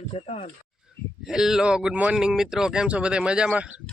Hello good morning મિત્રો, કેમ છો બધા?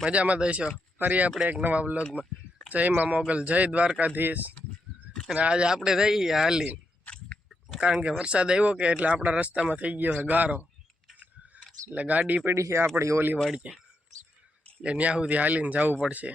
મજામાં દઈશો. ફરી આપણે એક નવા વ્લોગમાં. જય મા મોગલ, જય દ્વારકાધીશ. અને આજે આપણે જઈએ હાલી, કારણ કે વરસાદ આવ્યો કે એટલે આપણા રસ્તામાં થઈ ગયો છે ગારો, એટલે ગાડી પડી છે આપણી ઓલી વાડીએ, એટલે ત્યાં સુધી હાલીને જવું પડશે.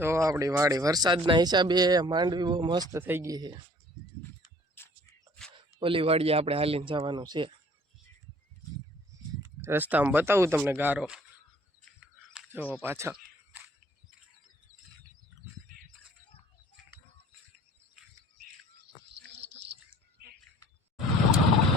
જો આપણી વાડી વરસાદના હિસાબે માંડવી બહુ મસ્ત થઈ ગઈ છે. ઓલી વાડીએ આપણે હાલીને જવાનું છે. રસ્તામાં બતાવું તમને ગારો, જો પાછળ.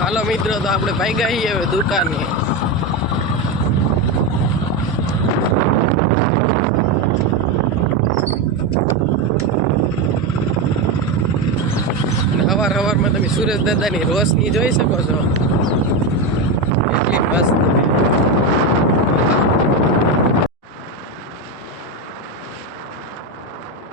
હાલો મિત્રો, તો આપણે ભાગ્યા છીએ હવે દુકાને. સવારમાં તમે સુરેશ દાદાની રોશની જોઈ શકો છો, એટલી મસ્ત.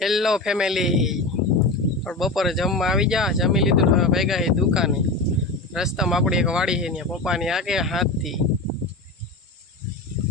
હેલો ફેમિલી, બપોરે જમવા આવી જા, જમી લીધું. હવે ભેગા છે દુકાને. રસ્તામાં આપણી એક વાડી છે, ત્યાં પપ્પાની આગે હાથથી,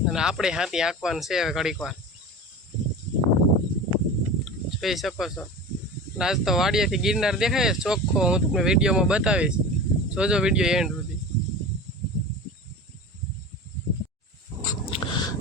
અને આપણે હાથી આંકવાનું છે હવે ઘડીક વાર. જોઈ શકો છો. આજ તો વાડિયાથી ગિરનાર દેખાય ચોખ્ખો. હું તમને વિડીયોમાં બતાવીશ, જોજો વિડીયો એન્ડ સુધી.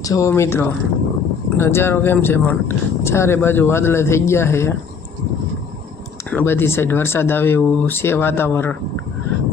જુઓ મિત્રો, નજારો કેમ છે, પણ ચારે બાજુ વાદળા થઈ ગયા છે. બધી સાઈડ વરસાદ આવે એવું છે વાતાવરણ.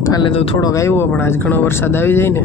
કાલે તો થોડોક આવ્યો, પણ આજ ઘણો વરસાદ આવી જાય ને.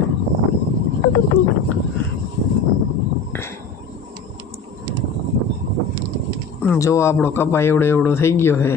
જો આપણો કપા એવડો થઈ ગયો છે,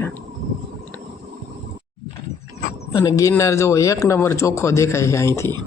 અને ગિરનાર જુઓ એક નંબર ચોખ્ખો દેખાય છે અહીંથી,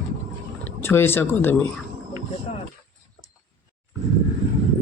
જોઈ શકો તમે.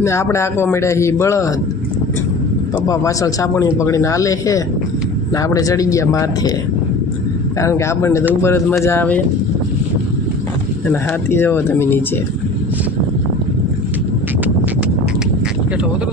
ને આપણે આંકવા મળ્યા છીએ બળદ. પપ્પા પાછળ છાપણીઓ પકડીને હાલે છે, ને આપણે ચડી ગયા માથે, કારણ કે આપણને તો ઉપર જ મજા આવે. અને હાથી જવો તમે નીચે. કેટલો ઉતરો.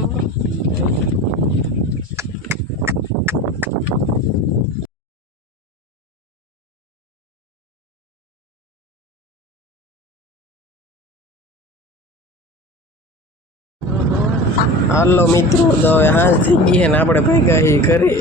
હાલો મિત્રો, તો હવે હાજ થઈ ગઈ ને આપણે ભાગ્યા છીએ ઘરે.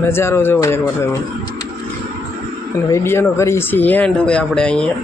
નજારો જોવો એકવાર તમે. અને વિડીયોનો કરીએ છીએ એન્ડ હવે આપણે અહીંયા.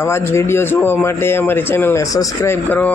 આવા જ વિડીયો જોવા માટે અમારી ચેનલને સબસ્ક્રાઈબ કરો,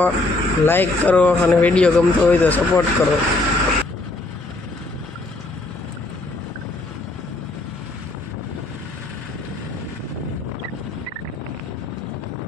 લાઈક કરો, અને વિડીયો ગમતો હોય તો સપોર્ટ કરો.